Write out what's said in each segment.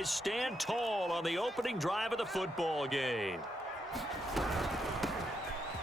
guys stand tall on the opening drive of the football game.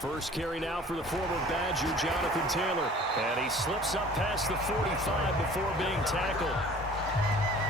First carry now for the former Badger, Jonathan Taylor. And he slips up past the 45 before being tackled.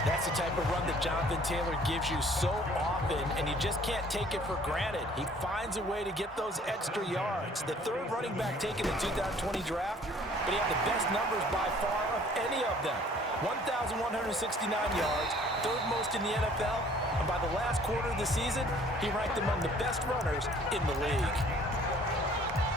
That's the type of run that Jonathan Taylor gives you so often, and you just can't take it for granted. He finds a way to get those extra yards. The third running back taken in the 2020 draft, but he had the best numbers by far of any of them. 1,169 yards, third most in the NFL, and by the last quarter of the season, he ranked among the best runners in the league.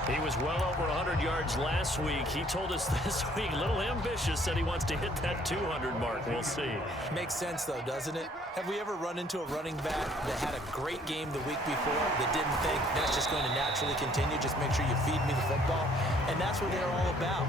He was well over 100 yards last week. He told us this week, a little ambitious, said he wants to hit that 200 mark. We'll see. Makes sense, though, doesn't it? Have we ever run into a running back that had a great game the week before that didn't think that's just going to naturally continue? Just make sure you feed me the football. And that's what they're all about.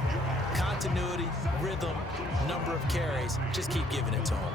Continuity, rhythm, number of carries. Just keep giving it to them.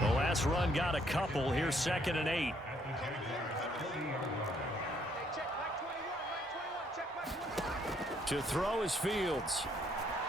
The last run got a couple. Here's 2nd and 8. To throw is Fields.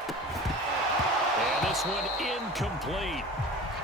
And this one incomplete.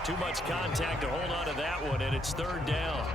Too much contact to hold on to that one, and it's 3rd down.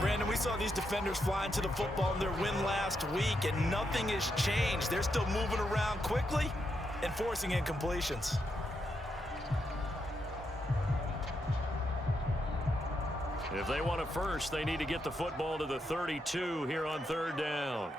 Brandon, we saw these defenders fly into the football in their win last week, and nothing has changed. They're still moving around quickly and forcing incompletions. If they want it first, they need to get the football to the 32 here on 3rd down.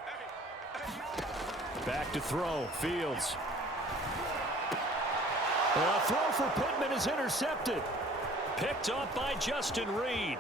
Back to throw, Fields. A throw for Pittman is intercepted. Picked up by Justin Reed.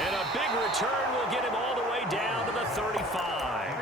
And a big return will get him all the way down to the 35.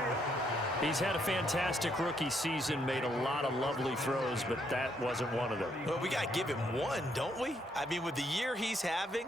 He's had a fantastic rookie season, made a lot of lovely throws, but that wasn't one of them. Well, we got to give him one, don't we? I mean, with the year he's having,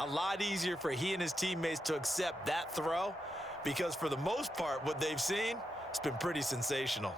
a lot easier for he and his teammates to accept that throw, because for the most part, what they've seen, it's been pretty sensational.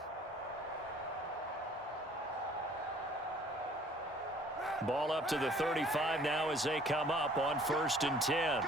Ball up to the 35 now as they come up on 1st and 10.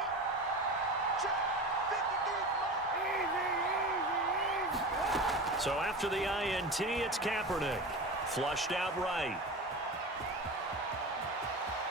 So after the INT, it's Kaepernick. Flushed out right.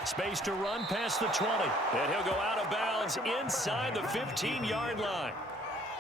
Space to run past the 20. And he'll go out of bounds inside the 15-yard line.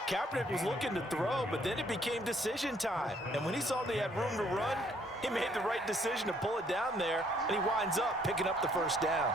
Kaepernick was looking to throw, but then it became decision time. And when he saw they had room to run, he made the right decision to pull it down there, and he winds up picking up the 1st down.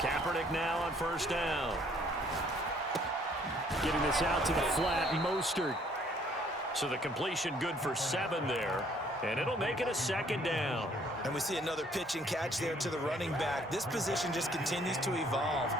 Kaepernick now on 1st down. Getting this out to the flat, Mostert. So the completion good for 7 there, and it'll make it a 2nd down. And we see another pitch and catch there to the running back. This position just continues to evolve.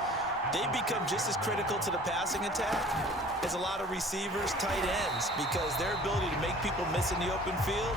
They've become just as critical to the passing attack as a lot of receivers, tight ends, because their ability to make people miss in the open field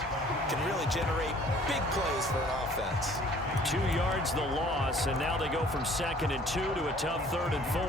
can really generate big plays for an offense. 2 yards the loss, and now they go from 2nd and 2 to a tough 3rd and 4.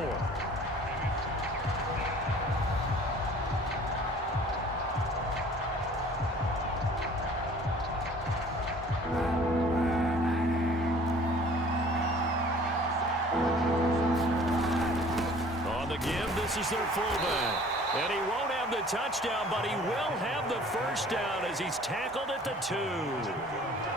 This is their fullback. And he won't have the touchdown, but he will have the 1st down as he's tackled at the 2.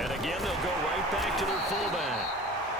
And again, they'll go right back to their fullback.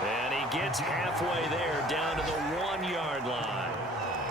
And he gets halfway there down to the 1-yard line.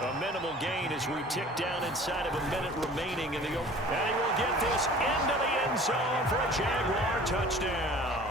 A minimal gain as we tick down inside of a minute remaining in the open. And he will get this into the end zone for a Jaguar touchdown.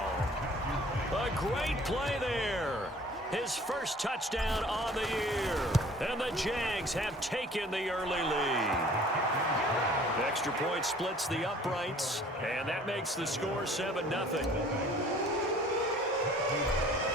A great play there. His first touchdown on the year. And the Jags have taken the early lead. The extra point splits the uprights, and that makes the score 7-0.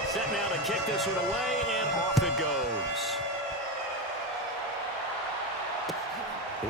Set now to kick this one away, and off it goes.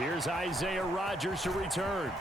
Here's Isaiah Rodgers to return.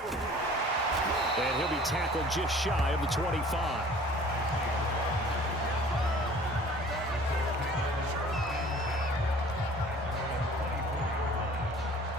And he'll be tackled just shy of the 25.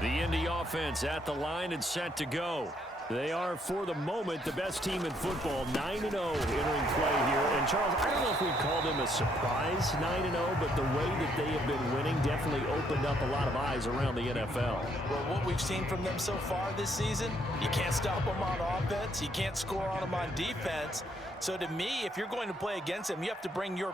The Indy offense at the line and set to go. They are, for the moment, the best team in football, 9-0 entering play here. And, Charles, I don't know if we'd call them a surprise 9-0, but the way that they have been winning definitely opened up a lot of eyes around the NFL. Well, what we've seen from them so far this season, you can't stop them on offense, you can't score on them on defense. So to me, if you're going to play against them, you have to bring your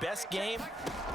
best game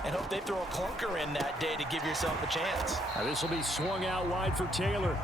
and hope they throw a clunker in that day to give yourself a chance. This will be swung out wide for Taylor.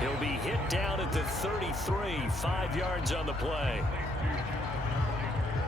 He'll be hit down at the 33, 5 yards on the play.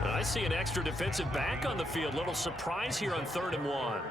I see an extra defensive back on the field. Little surprise here on 3rd and 1.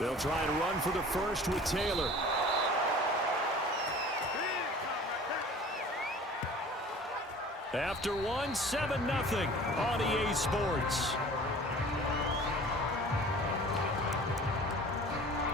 They'll try and run for the first with Taylor. After one, 7-0 on EA Sports.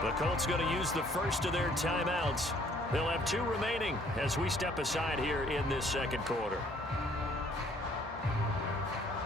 The Colts going to use the first of their timeouts. They'll have 2 remaining as we step aside here in this second quarter.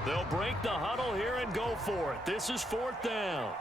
They'll break the huddle here and go for it. This is 4th down.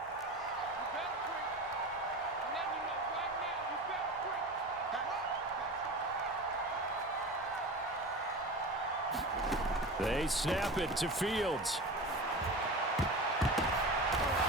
They snap it to Fields.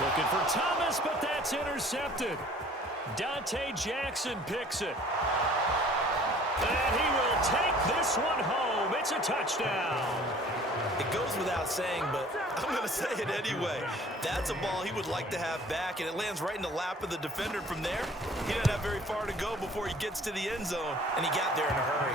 Looking for Thomas, but that's intercepted. Dante Jackson picks it. And he will take this one home. It's a touchdown. It goes without saying, but I'm going to say it anyway. That's a ball he would like to have back, and it lands right in the lap of the defender from there. He doesn't have very far to go before he gets to the end zone, and he got there in a hurry.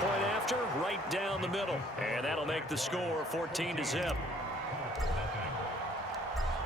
Point after, right down the middle. And that'll make the score 14-0.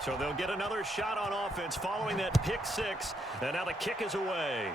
So they'll get another shot on offense following that pick 6. And now the kick is away.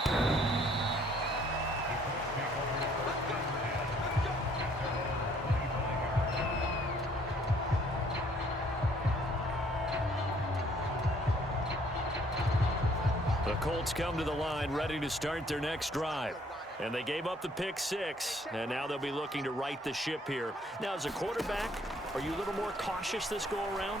The Colts come to the line ready to start their next drive. And they gave up the pick 6, and now they'll be looking to right the ship here. Now, as a quarterback, are you a little more cautious this go-around?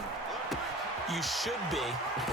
You should be,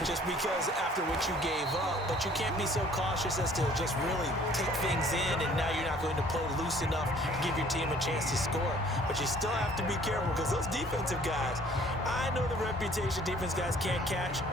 just because after what you gave up, but you can't be so cautious as to just really take things in, and now you're not going to play loose enough to give your team a chance to score. But you still have to be careful, because those defensive guys, I know the reputation defense guys can't catch.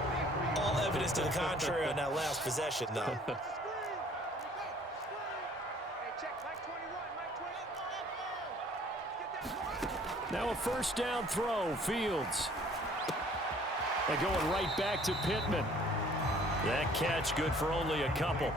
All evidence to the contrary on that last possession, though. Now a first down throw, Fields. They're going right back to Pittman. That catch good for only a couple.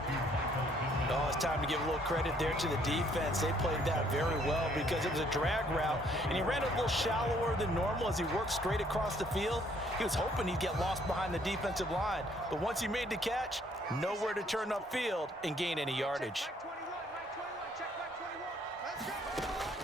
Oh, it's time to give a little credit there to the defense. They played that very well because it was a drag route, and he ran a little shallower than normal as he worked straight across the field. He was hoping he'd get lost behind the defensive line, but once he made the catch, nowhere to turn upfield and gain any yardage.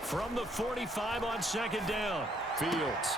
From the 45 on second down, Fields.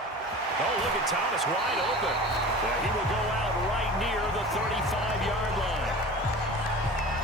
Oh, look at Thomas wide open. Yeah, he will go out right near the 35-yard line.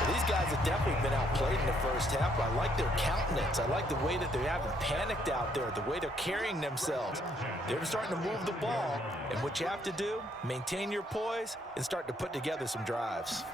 Well, these guys have definitely been outplayed in the first half. I like their countenance. I like the way that they haven't panicked out there, the way they're carrying themselves. They're starting to move the ball, and what you have to do, maintain your poise and start to put together some drives.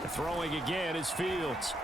The throwing again is Fields.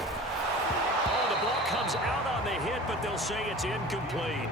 Oh, the ball comes out on the hit, but they'll say it's incomplete.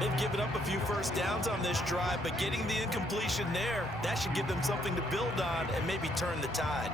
They've given up a few first downs on this drive, but getting the incompletion there, that should give them something to build on and maybe turn the tide.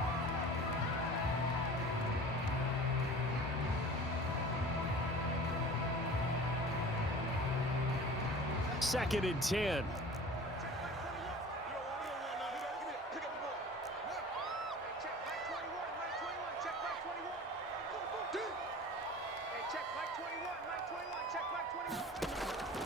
Second and 10.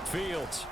Fields.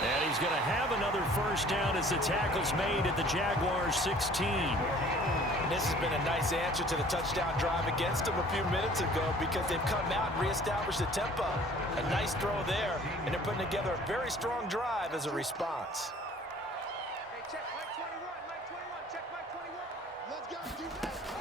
And he's going to have another first down as the tackle's made at the Jaguars 16. And this has been a nice answer to the touchdown drive against them a few minutes ago because they've come out and reestablished the tempo. A nice throw there, and they're putting together a very strong drive as a response.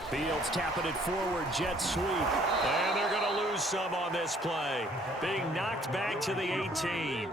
Fields tapping it forward, jet sweep. And they're going to lose some on this play. Being knocked back to the 18.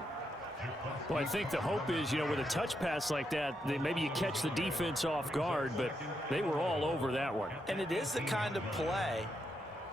Well, I think the hope is, with a touch pass like that, maybe you catch the defense off guard, but they were all over that one. And it is the kind of play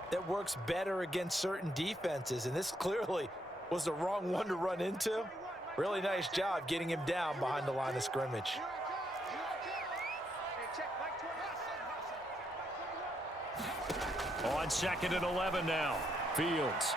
that works better against certain defenses, and this clearly was the wrong one to run into. Really nice job getting him down behind the line of scrimmage. On 2nd and 11 now. Fields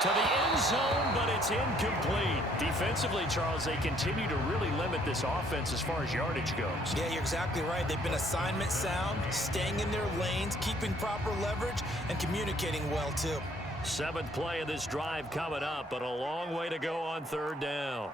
to the end zone, but it's incomplete. Defensively, Charles, they continue to really limit this offense as far as yardage goes. Yeah, you're exactly right. They've been assignment sound, staying in their lanes, keeping proper leverage, and communicating well, too. 7th play of this drive coming up, but a long way to go on 3rd down.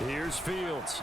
Here's Fields.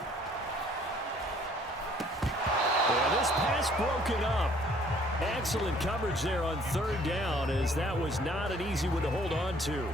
And this pass broken up. Excellent coverage there on 3rd down, as that was not an easy one to hold on to.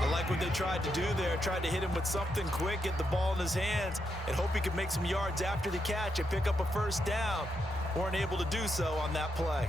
I like what they tried to do there. Tried to hit him with something quick, get the ball in his hands, and hope he could make some yards after the catch and pick up a 1st down. Weren't able to do so on that play.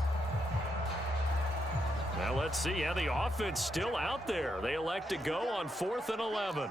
Now let's see how the offense still out there. They elect to go on 4th and 11.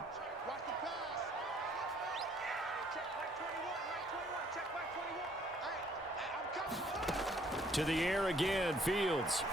To the air again, Fields.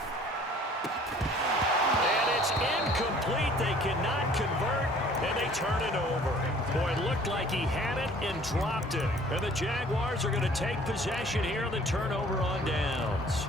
And it's incomplete. They cannot convert, and they turn it over. Boy, it looked like he had it and dropped it. And the Jaguars are going to take possession here on the turnover on downs.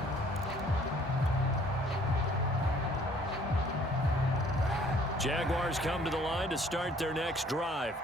Jaguars come to the line to start their next drive.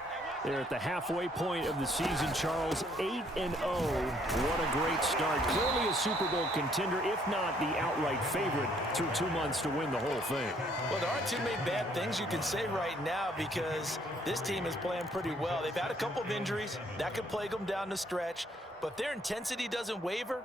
They're at the halfway point of the season, Charles, 8-0. What a great start. Clearly a Super Bowl contender, if not the outright favorite, through 2 months to win the whole thing. Well, there aren't too many bad things you can say right now because this team is playing pretty well. They've had a couple of injuries. That could plague them down the stretch. But their intensity doesn't waver.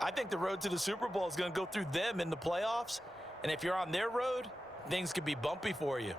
I think the road to the Super Bowl is going to go through them in the playoffs. And if you're on their road, things could be bumpy for you.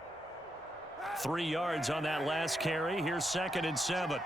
3 yards on that last carry. Here's 2nd and 7.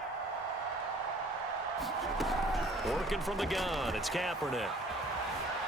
Working from the gun. It's Kaepernick.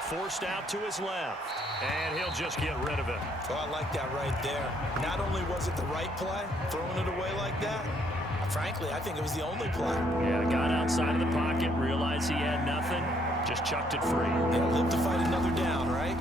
Forced out to his left. And he'll just get rid of it. Oh, I like that right there. Not only was it the right play, throwing it away like that, frankly, I think it was the only play. Yeah, got outside of the pocket, realized he had nothing, just chucked it free. They'll live to fight another down, right?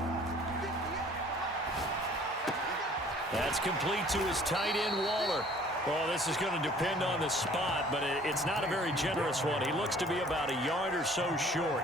That's complete to his tight end, Waller. Well, this is going to depend on the spot, but it's not a very generous one. He looks to be about a yard or so short.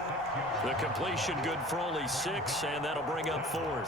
The completion good for only 6, and that'll bring up 4th.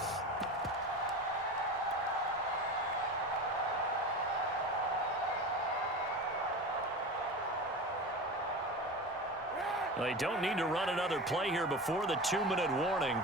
They don't need to run another play here before the 2-minute warning.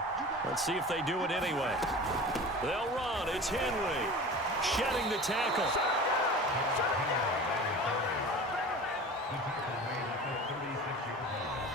Let's see if they do it anyway. They'll run. It's Henry shedding the tackle.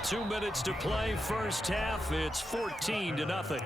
Two minutes to play, first half. It's 14-0.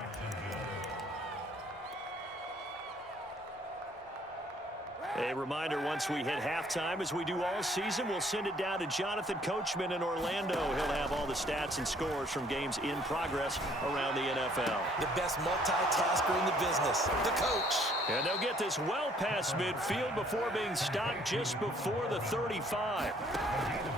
A reminder, once we hit halftime, as we do all season, we'll send it down to Jonathan Coachman in Orlando. He'll have all the stats and scores from games in progress around the NFL. The best multitasker in the business, the coach. And they'll get this well past midfield before being stopped just before the 35.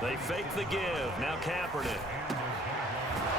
They fake the give. Now Kaepernick.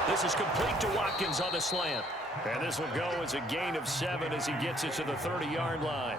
This is complete to Watkins on the slant. And this will go as a gain of 7 as he gets it to the 30-yard line.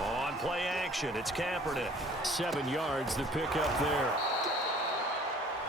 On play action, it's Kaepernick. 7 yards to pick up there.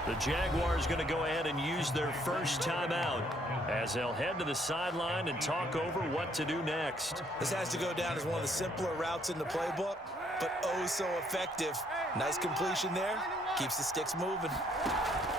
The Jaguars going to go ahead and use their first timeout as they'll head to the sideline and talk over what to do next. This has to go down as one of the simpler routes in the playbook, but oh so effective. Nice completion there. Keeps the sticks moving.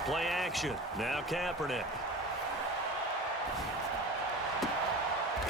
Play action. Now Kaepernick.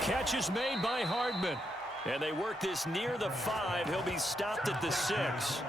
Catch is made by Hardman. And they work this near the 5. He'll be stopped at the 6.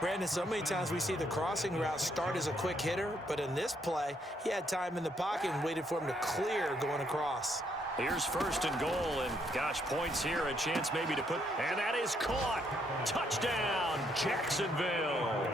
Brandon, so many times we see the crossing route start as a quick hitter, but in this play, he had time in the pocket and waited for him to clear going across. Here's first and goal, and gosh, points here, a chance maybe to put, and that is caught. Touchdown, Jacksonville.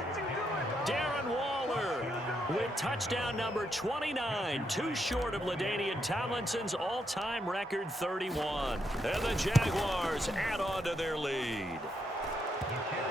Darren Waller with touchdown number 29, too short of LaDainian Tomlinson's all-time record 31. And the Jaguars add on to their lead.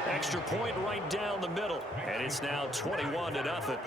Extra point right down the middle, and it's now 21-0.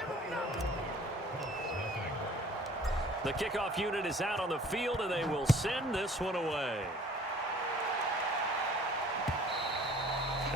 The kickoff unit is out on the field, and they will send this one away.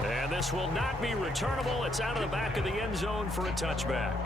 And this will not be returnable. It's out of the back of the end zone for a touchback.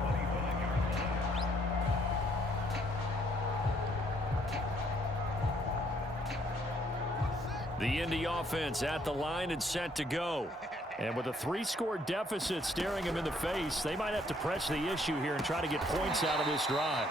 The Indy offense at the line and set to go. And with a 3-score deficit staring him in the face, they might have to press the issue here and try to get points out of this drive.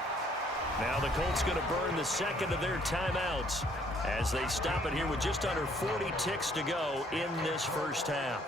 Now the Colts going to burn the second of their timeouts as they stop it here with just under 40 ticks to go in this first half.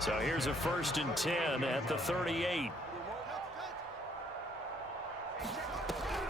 So here's a 1st and 10 at the 38.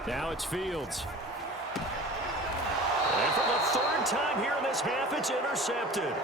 Now it's Fields. And for the 3rd time here in this half, it's intercepted.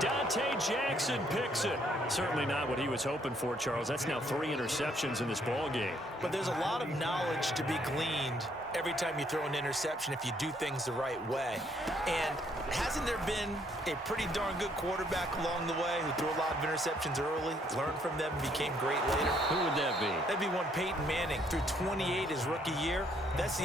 Dante Jackson picks it. Certainly not what he was hoping for, Charles. That's now 3 interceptions in this ball game. But there's a lot of knowledge to be gleaned every time you throw an interception if you do things the right way. And hasn't there been a pretty darn good quarterback along the way who threw a lot of interceptions early, learned from them, and became great later? Who would that be? That'd be one Peyton Manning. Threw 28 his rookie year. That's the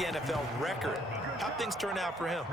NFL record. How'd things turn out for him?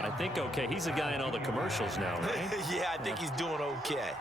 I think okay. He's a guy in all the commercials now, right? Yeah, I think he's doing okay.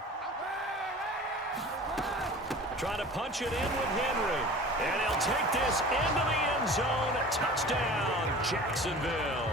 Trying to punch it in with Henry. And he'll take this into the end zone. Touchdown, Jacksonville.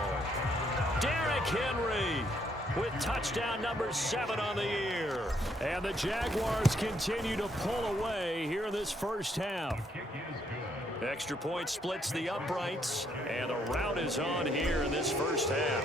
Derrick Henry with touchdown number 7 on the year. And the Jaguars continue to pull away here in this first half. Extra point splits the uprights, and the route is on here in this first half.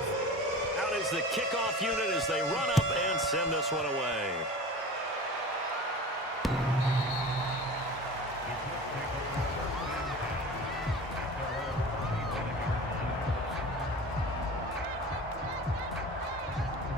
Out is the kickoff unit as they run up and send this one away.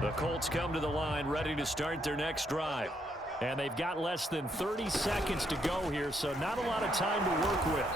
The Colts come to the line ready to start their next drive. And they've got less than 30 seconds to go here, so not a lot of time to work with.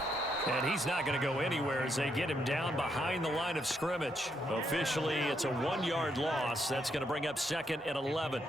And he's not going to go anywhere as they get him down behind the line of scrimmage. Officially, it's a 1-yard loss. That's going to bring up 2nd and 11.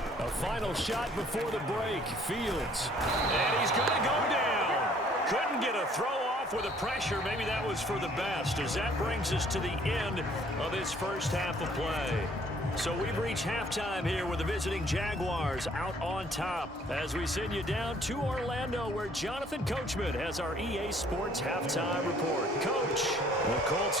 A final shot before the break. Fields. And he's going to go down. Couldn't get a throw off with the pressure. Maybe that was for the best, as that brings us to the end of this first half of play. So we've reached halftime here with the visiting Jaguars out on top as we send you down to Orlando, where Jonathan Coachman has our EA Sports halftime report. Coach, the Colts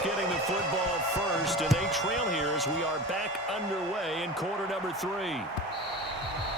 getting the football first, and they trail here as we are back underway in quarter number 3.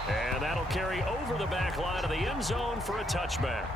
And that'll carry over the back line of the end zone for a touchback.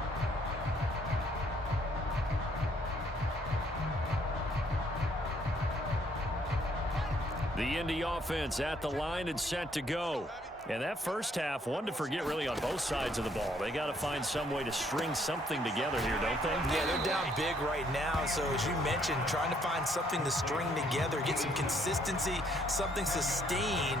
The Indy offense at the line and set to go. And that first half, one to forget really on both sides of the ball. They got to find some way to string something together here, don't they? Yeah, they're down big right now. So as you mentioned, trying to find something to string together, get some consistency, something sustained,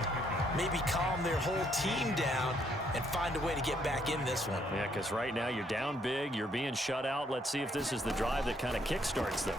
maybe calm their whole team down and find a way to get back in this one. Yeah, because right now you're down big, you're being shut out. Let's see if this is the drive that kind of kickstarts them.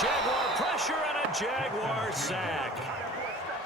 Jaguar pressure and a Jaguar sack.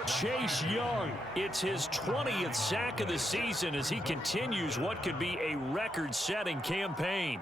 Chase Young, it's his 20th sack of the season as he continues what could be a record-setting campaign.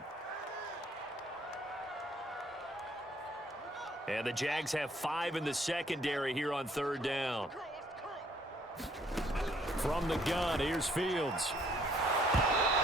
And the Jags have 5 in the secondary here on 3rd down. From the gun, here's Fields.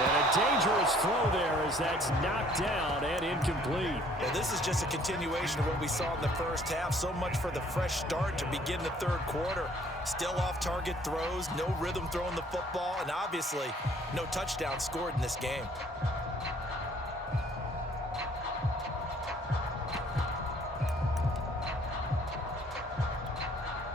And a dangerous throw there as that's knocked down and incomplete. Well, this is just a continuation of what we saw in the first half. So much for the fresh start to begin the 3rd quarter. Still off-target throws, no rhythm throwing the football, and obviously no touchdown scored in this game.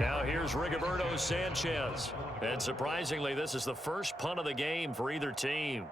Now here's Rigoberto Sanchez. And surprisingly, this is the first punt of the game for either team.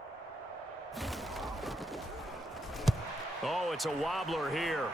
Oh, it's a wobbler here.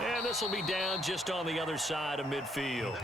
And this will be down just on the other side of midfield.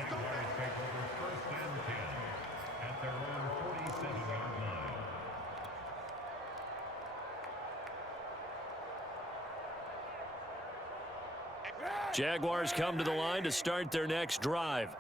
Jaguars come to the line to start their next drive.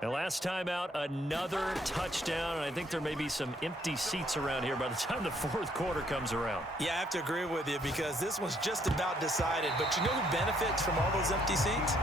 And last time out, another touchdown, and I think there may be some empty seats around here by the time the 4th quarter comes around. Yeah, I have to agree with you because this one's just about decided. But you know who benefits from all those empty seats?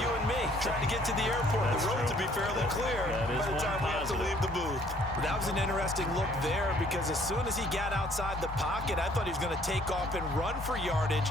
You and me, trying to get to the airport. The roads would be fairly clear by the time we have to leave the booth. That was an interesting look there because as soon as he got outside the pocket, I thought he was going to take off and run for yardage.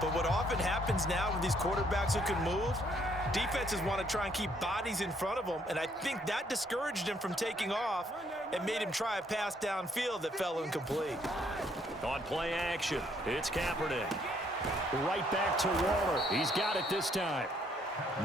But what often happens now with these quarterbacks who can move, defenses want to try and keep bodies in front of them, and I think that discouraged him from taking off and made him try a pass downfield that fell incomplete. On play action, it's Kaepernick. Right back to Waller. He's got it this time.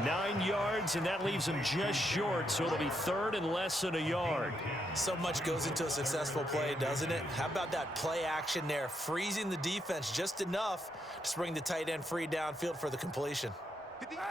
9 yards, and that leaves him just short, so it'll be third and less than a yard. So much goes into a successful play, doesn't it? How about that play action there, freezing the defense just enough to bring the tight end free downfield for the completion.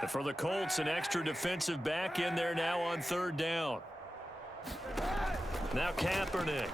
And for the Colts, an extra defensive back in there now on third down. Now Kaepernick.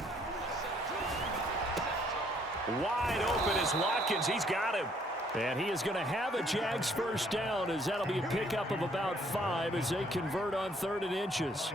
Wide open is Watkins. He's got him. And he is going to have a Jags first down, as that'll be a pickup of about 5 as they convert on 3rd and inches.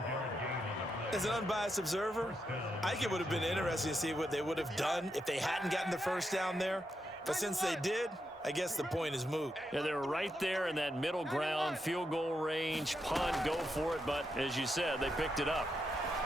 As an unbiased observer, I think it would have been interesting to see what they would have done if they hadn't gotten the first down there. But since they did, I guess the point is moot. Yeah, they were right there in that middle ground, field goal range, punt, go for it. But as you said, they picked it up.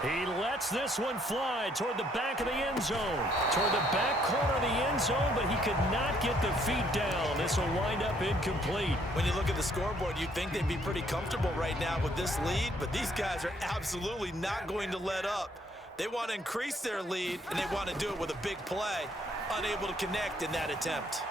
He lets this one fly toward the back of the end zone. Toward the back corner of the end zone, but he could not get the feet down. This will wind up incomplete. When you look at the scoreboard, you'd think they'd be pretty comfortable right now with this lead, but these guys are absolutely not going to let up. They want to increase their lead, and they want to do it with a big play. Unable to connect in that attempt.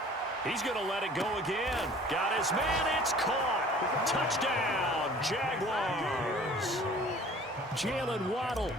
He's going to let it go again. Got his man. It's caught. Touchdown, Jaguars. Jalen Waddle,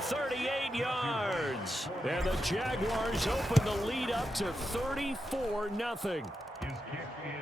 38 yards. And the Jaguars open the lead up to 34-0.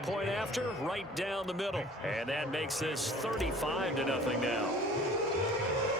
Point after, right down the middle. And that makes this 35-0 now.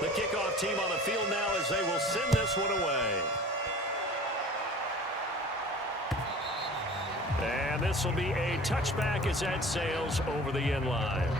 The kickoff team on the field now as they will send this one away. And this will be a touchback as that sails over the end line.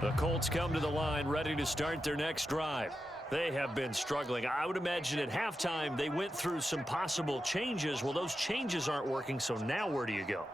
The Colts come to the line ready to start their next drive. They have been struggling. I would imagine at halftime they went through some possible changes. Well, those changes aren't working, so now where do you go?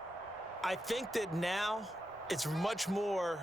I think that now it's much more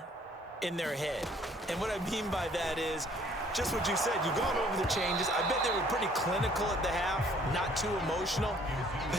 in their head. And what I mean by that is just what you said. You've gone over the changes. I bet they were pretty clinical at the half, not too emotional.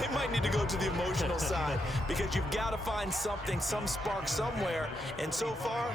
They might need to go to the emotional side because you've got to find something, some spark somewhere. And so far,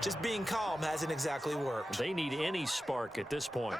just being calm hasn't exactly worked. They need any spark at this point.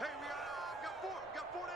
Hey, we got 4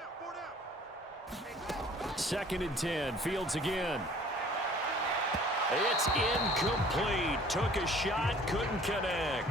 down. 2nd and 10. Fields again. It's incomplete. Took a shot, couldn't connect.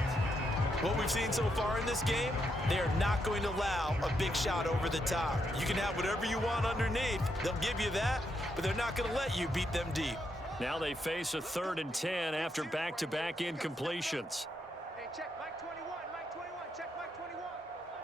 What we've seen so far in this game, they are not going to allow a big shot over the top. You can have whatever you want underneath. They'll give you that, but they're not going to let you beat them deep. Now they face a 3rd and 10 after back-to-back incompletions. Hey, check Mike 21, Mike 21, check Mike 21.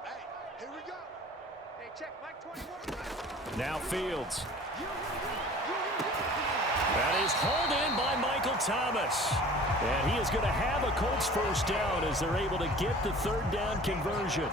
Hey, here we go. Hey, check Mike 21. Now Fields. That is hauled in by Michael Thomas. And he is going to have a Colts first down as they're able to get the 3rd down conversion.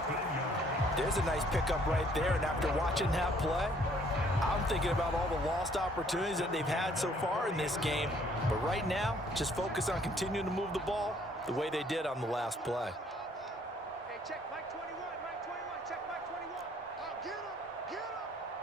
There's a nice pickup right there, and after watching that play, I'm thinking about all the lost opportunities that they've had so far in this game. But right now, just focus on continuing to move the ball the way they did on the last play. Hey, check Mike 21, Mike 21, check Mike 21. Oh, get him, get him,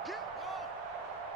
get him.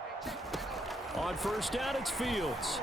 Hey, check. On first down, it's Fields.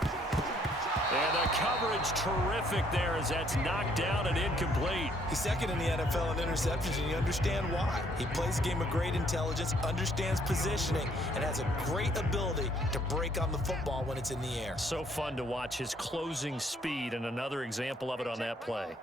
And the coverage terrific there as that's knocked down and incomplete. He's second in the NFL in interceptions, and you understand why. He plays a game of great intelligence, understands positioning, and has a great ability to break on the football when it's in the air. So fun to watch his closing speed, and another example of it on that play.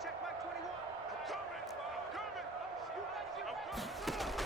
Check Mike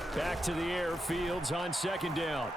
21. Back to the air, Fields on 2nd down.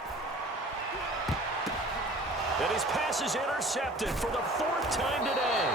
And his pass is intercepted for the 4th time today.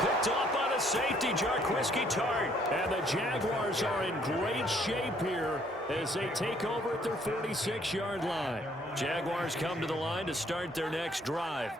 Picked off by the safety, Jarquiski Tart. And the Jaguars are in great shape here as they take over at their 46-yard line. Jaguars come to the line to start their next drive.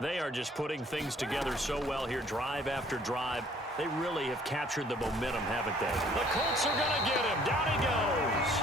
They are just putting things together so well here, drive after drive. They really have captured the momentum, haven't they? The Colts are going to get him. Down he goes.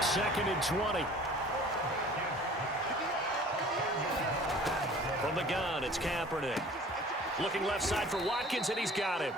2nd and 20. From the gun, it's Kaepernick. Looking left side for Watkins, and he's got him.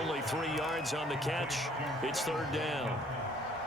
Only 3 yards on the catch. It's 3rd down.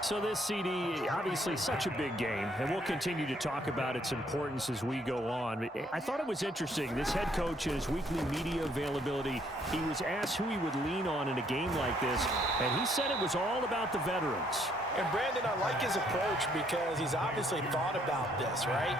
So this CD, obviously such a big game, and we'll continue to talk about its importance as we go on. I thought it was interesting. This head coach in his weekly media availability, he was asked who he would lean on in a game like this, and he said it was all about the veterans. And Brandon, I like his approach because he's obviously thought about this, right?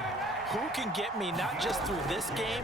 Who can get me not just through this game,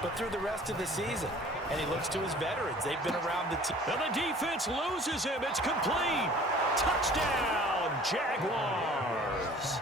but through the rest of the season? And he looks to his veterans. They've been around the team. And the defense loses him. It's complete. Touchdown, Jaguars.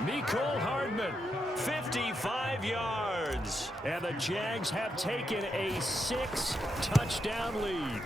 Mecole Hardman, 55 yards. And the Jags have taken a 6-touchdown lead.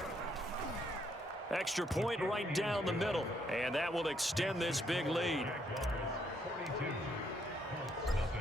Extra point right down the middle. And that will extend this big lead.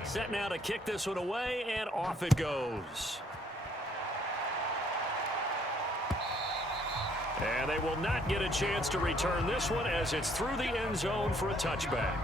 Set now to kick this one away, and off it goes. And they will not get a chance to return this one as it's through the end zone for a touchback.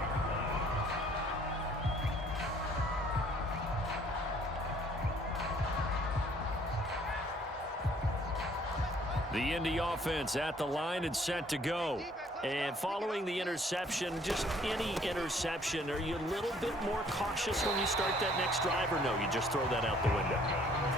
The Indy offense at the line and set to go. And following the interception, just any interception, are you a little bit more cautious when you start that next drive, or no, you just throw that out the window?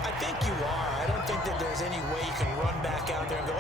I think you are. I don't think that there's any way you can run back out there and go,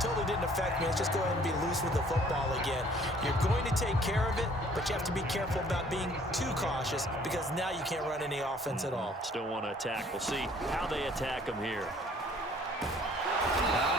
totally didn't affect me. Let's just go ahead and be loose with the football again. You're going to take care of it, but you have to be careful about being too cautious because now you can't run any offense at all. Still want to attack. We'll see how they attack them here.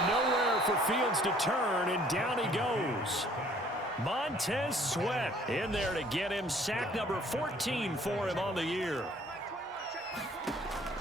Nowhere for Fields to turn, and down he goes. Montez Sweat in there to get him. Sack number 14 for him on the year.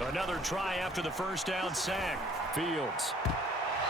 Another try after the first down sack. Fields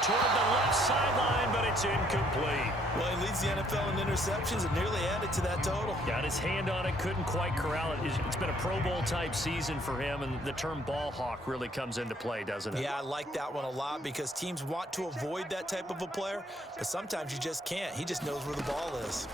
toward the left sideline, but it's incomplete. Well, he leads the NFL in interceptions and nearly added to that total. Got his hand on it, couldn't quite corral it. It's been a Pro Bowl type season for him, and the term ball hawk really comes into play, doesn't it? Yeah, I like that one a lot because teams want to avoid that type of a player, but sometimes you just can't. He just knows where the ball is.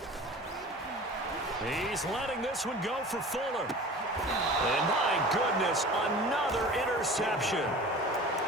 He's letting this one go for Fuller. And my goodness, another interception.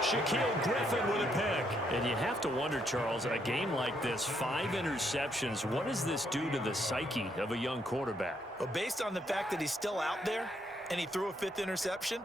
Shaquille Griffin with a pick. And you have to wonder, Charles, a game like this, 5 interceptions, what does this do to the psyche of a young quarterback? Well, based on the fact that he's still out there and he threw a 5th interception,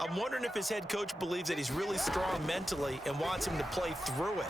I'm wondering if his head coach believes that he's really strong mentally and wants him to play through it.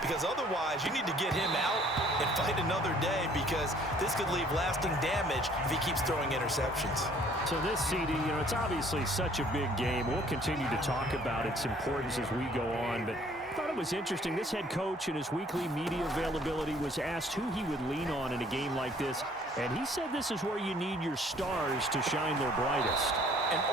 Because otherwise, you need to get him out and fight another day because this could leave lasting damage if he keeps throwing interceptions. So this CD, it's obviously such a big game. We'll continue to talk about its importance as we go on, but I thought it was interesting. This head coach in his weekly media availability was asked who he would lean on in a game like this, and he said this is where you need your stars to shine their brightest. And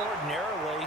ordinarily,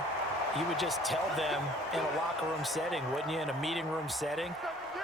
you would just tell them in a locker room setting, wouldn't you, in a meeting room setting?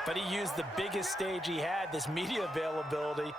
But he used the biggest stage he had, this media availability,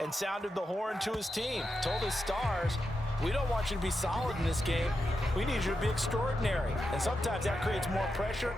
and sounded the horn to his team. Told his stars, we don't want you to be solid in this game. We need you to be extraordinary. And sometimes that creates more pressure.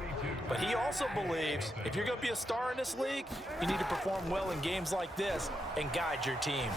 But he also believes if you're going to be a star in this league, you need to perform well in games like this and guide your team.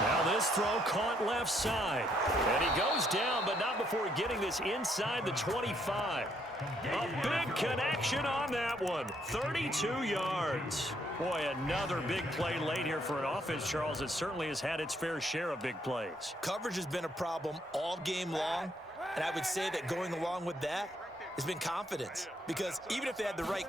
Now this throw caught left side. And he goes down, but not before getting this inside the 25. A big connection on that one. 32 yards. Boy, another big play late here for an offense, Charles, that certainly has had its fair share of big plays. Coverage has been a problem all game long, and I would say that going along with that has been confidence. Because even if they had the right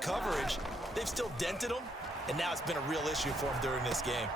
coverage, they've still dented them, and now it's been a real issue for them during this game.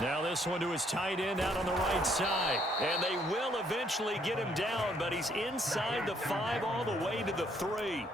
Now this one to his tight end out on the right side. And they will eventually get him down, but he's inside the 5 all the way to the 3.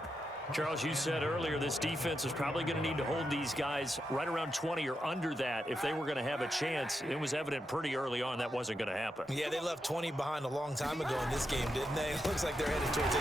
Charles, you said earlier this defense is probably going to need to hold these guys right around 20 or under that if they were going to have a chance. It was evident pretty early on that wasn't going to happen. Yeah, they left 20 behind a long time ago in this game, didn't they? It looks like they're headed towards a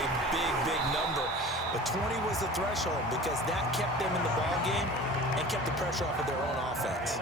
big number. But 20 was the threshold because that kept them in the ball game and kept the pressure off of their own offense.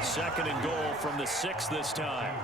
2nd and goal from the 6 this time.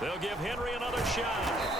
They'll give Henry another shot.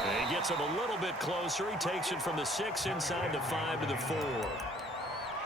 And he gets him a little bit closer. He takes it from the 6 inside the 5 to the 4.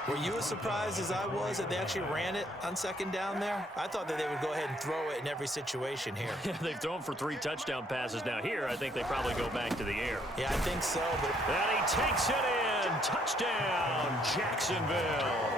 Were you as surprised as I was that they actually ran it on second down there? I thought that they would go ahead and throw it in every situation here. Yeah, they've thrown for 3 touchdown passes. Now here, I think they probably go back to the air. Yeah, I think so. But And he takes it in. Touchdown, Jacksonville.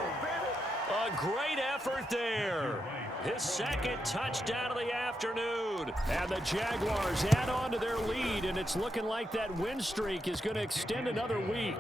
A great effort there. His second touchdown of the afternoon. And the Jaguars add on to their lead, and it's looking like that win streak is going to extend another week.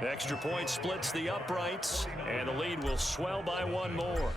Extra point splits the uprights, and the lead will swell by 1 more.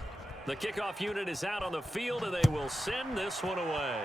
The kickoff unit is out on the field, and they will send this one away.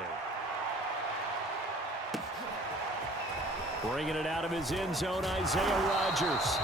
Bringing it out of his end zone, Isaiah Rodgers.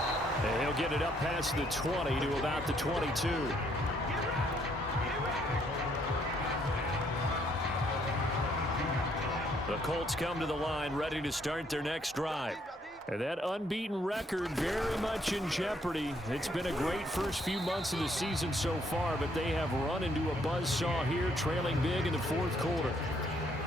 And he'll get it up past the 20 to about the 22. The Colts come to the line, ready to start their next drive. And that unbeaten record very much in jeopardy. It's been a great first few months of the season so far, but they have run into a buzzsaw here, trailing big in the fourth quarter.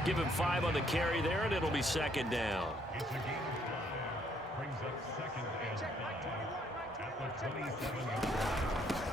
Give him 5 on the carry there, and it'll be second down.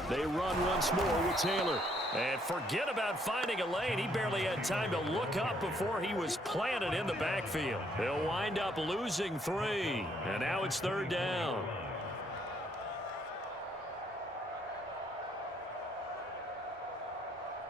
They run once more with Taylor. And forget about finding a lane. He barely had time to look up before he was planted in the backfield. They'll wind up losing 3. And now it's third down.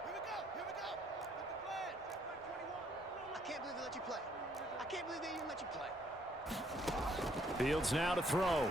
Here we go. With the plan. I can't believe they let you play. I can't believe they even let you play. Fields now to throw.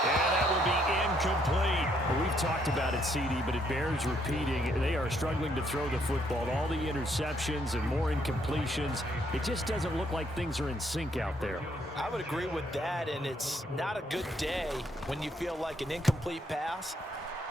And that will be incomplete. Well, we've talked about it, CD, but it bears repeating. They are struggling to throw the football. All the interceptions and more incompletions. It just doesn't look like things are in sync out there. I would agree with that, and it's not a good day when you feel like an incomplete pass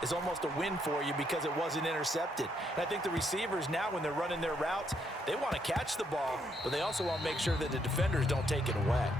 is almost a win for you because it wasn't intercepted. And I think the receivers now, when they're running their routes, they want to catch the ball, but they also want to make sure that the defenders don't take it away.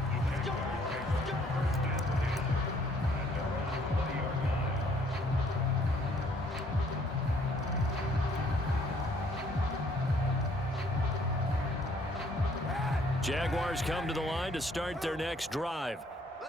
Jaguars come to the line to start their next drive.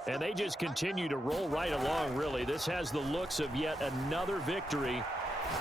And they just continue to roll right along, really. This has the looks of yet another victory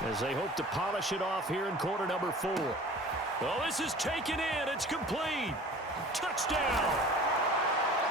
as they hope to polish it off here in quarter number 4. Well, this is taken in. It's complete. Touchdown.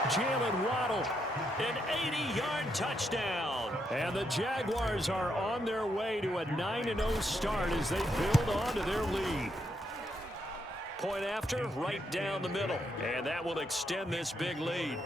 Jalen Waddle. An 80-yard touchdown. And the Jaguars are on their way to a 9-0 start as they build on to their lead. Point after, right down the middle. And that will extend this big lead.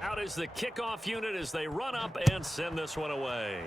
Out is the kickoff unit as they run up and send this one away.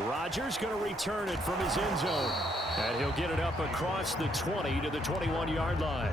Rodgers going to return it from his end zone. And he'll get it up across the 20 to the 21-yard line.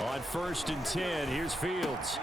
On 1st and 10, here's Fields.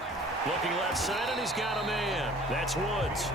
Looking left side, and he's got a man. That's Woods.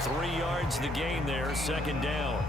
3 yards the gain there, second down.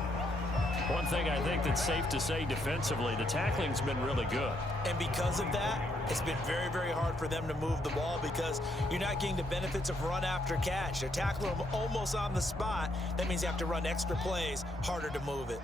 One thing I think that's safe to say defensively, the tackling's been really good. And because of that, it's been very, very hard for them to move the ball because you're not getting the benefits of run after catch. They're tackling them almost on the spot. That means you have to run extra plays, harder to move it.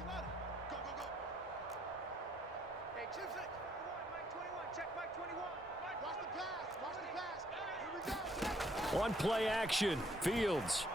On play action, Fields.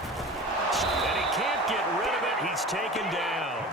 And he can't get rid of it. He's taken down.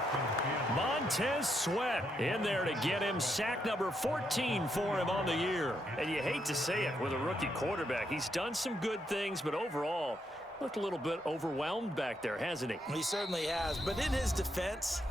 Montez Sweat in there to get him sack number 14 for him on the year. And you hate to say it with a rookie quarterback. He's done some good things, but overall, looked a little bit overwhelmed back there, hasn't he? He certainly has. But in his defense,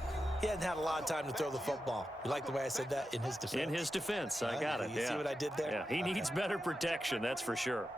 he hadn't had a lot of time to throw the football. You like the way I said that? In his defense. In his defense, I got it. You see what I did there? Yeah, he needs better protection, that's for sure.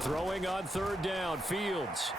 Throwing on 3rd down, Fields.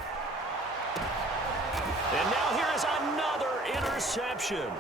And now here is another interception.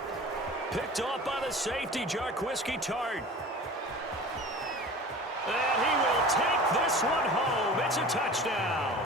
Picked off by the safety, Jarquiski Tart. And he will take this one home. It's a touchdown.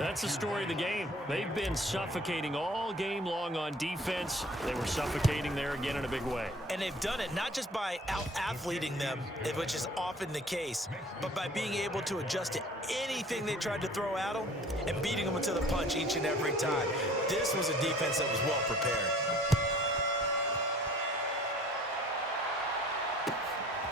That's the story of the game. They've been suffocating all game long on defense. They were suffocating there again in a big way. And they've done it not just by out-athleting them, which is often the case, but by being able to adjust to anything they tried to throw at them and beating them to the punch each and every time. This was a defense that was well prepared.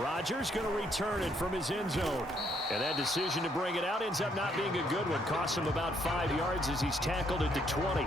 Rodgers going to return it from his end zone. And that decision to bring it out ends up not being a good one. Costs him about 5 yards as he's tackled at the 20.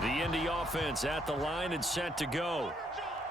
The Indy offense at the line and set to go.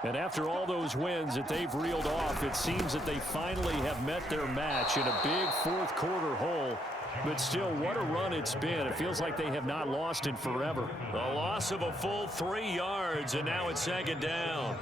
And after all those wins that they've reeled off, it seems that they finally have met their match in a big fourth quarter hole. But still, what a run it's been. It feels like they have not lost in forever. A loss of a full 3 yards, and now it's second down.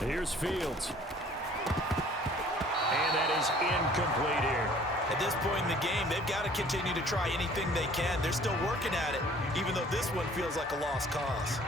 Here's Fields. And that is incomplete here. At this point in the game, they've got to continue to try anything they can. They're still working at it, even though this one feels like a lost cause.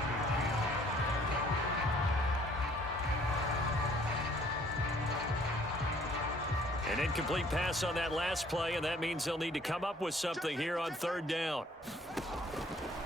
An incomplete pass on that last play, and that means they'll need to come up with something here on third down.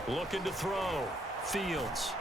Looking to throw. Fields.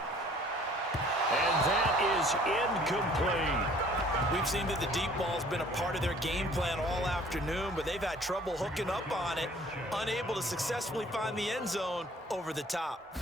And that is incomplete. We've seen that the deep ball's been a part of their game plan all afternoon, but they've had trouble hooking up on it, unable to successfully find the end zone over the top.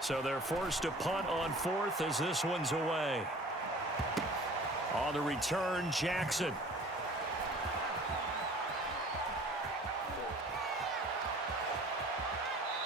So they're forced to punt on fourth as this one's away. On the return, Jackson.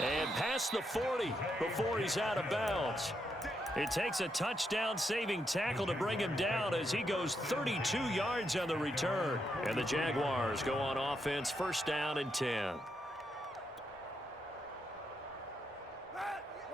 And past the 40 before he's out of bounds. It takes a touchdown-saving tackle to bring him down as he goes 32 yards on the return. And the Jaguars go on offense, first down and 10.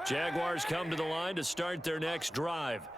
Jaguars come to the line to start their next drive.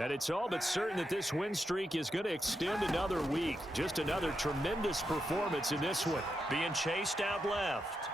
And it's all but certain that this win streak is going to extend another week. Just another tremendous performance in this one. Being chased out left.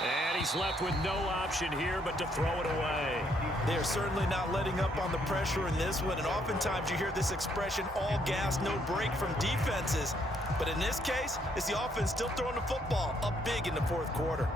And he's left with no option here but to throw it away. They are certainly not letting up on the pressure in this one, and oftentimes you hear this expression, all gas, no break from defenses. But in this case, it's the offense still throwing the football up big in the fourth quarter.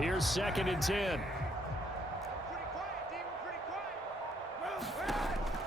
Here's second and 10.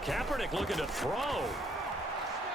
Kaepernick looking to throw.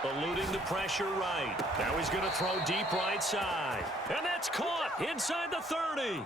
Eluding the pressure right. Now he's going to throw deep right side. And that's caught inside the 30.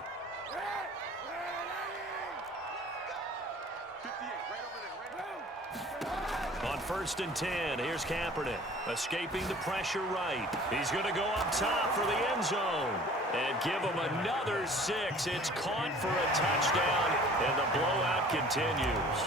On first and 10, here's Kaepernick. Escaping the pressure right. He's going to go up top for the end zone. And give him another 6. It's caught for a touchdown, and the blowout continues.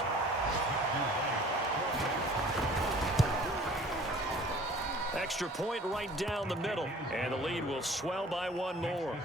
Extra point right down the middle, and the lead will swell by one more.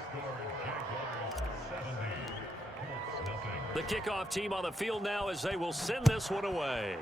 The kickoff team on the field now as they will send this one away.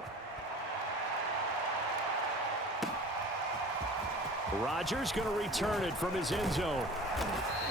Rodgers going to return it from his end zone.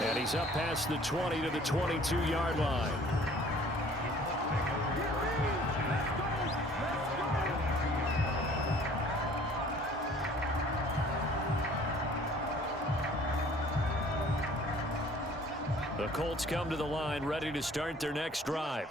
And he's up past the 20 to the 22-yard line. The Colts come to the line ready to start their next drive.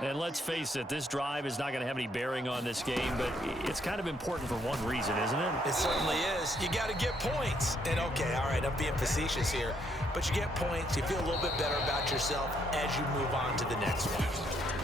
And let's face it, this drive is not going to have any bearing on this game, but it's kind of important for one reason, isn't it? It certainly is. You got to get points. And okay, all right, I'm being facetious here, but you get points, you feel a little bit better about yourself as you move on to the next one.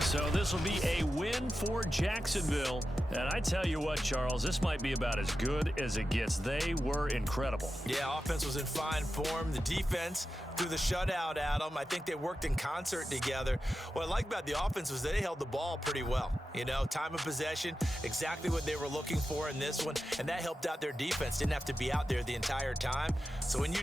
So this will be a win for Jacksonville. And I tell you what, Charles, this might be about as good as it gets. They were incredible. Yeah, offense was in fine form. The defense threw the shutout at them. I think they worked in concert together. What I like about the offense was they held the ball pretty well. You know, time of possession, exactly what they were looking for in this one, and that helped out their defense. Didn't have to be out there the entire time. So when you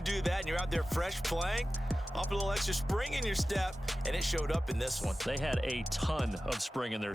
do that and you're out there fresh playing, off a little extra spring in your step, and it showed up in this one. They had a ton of spring in their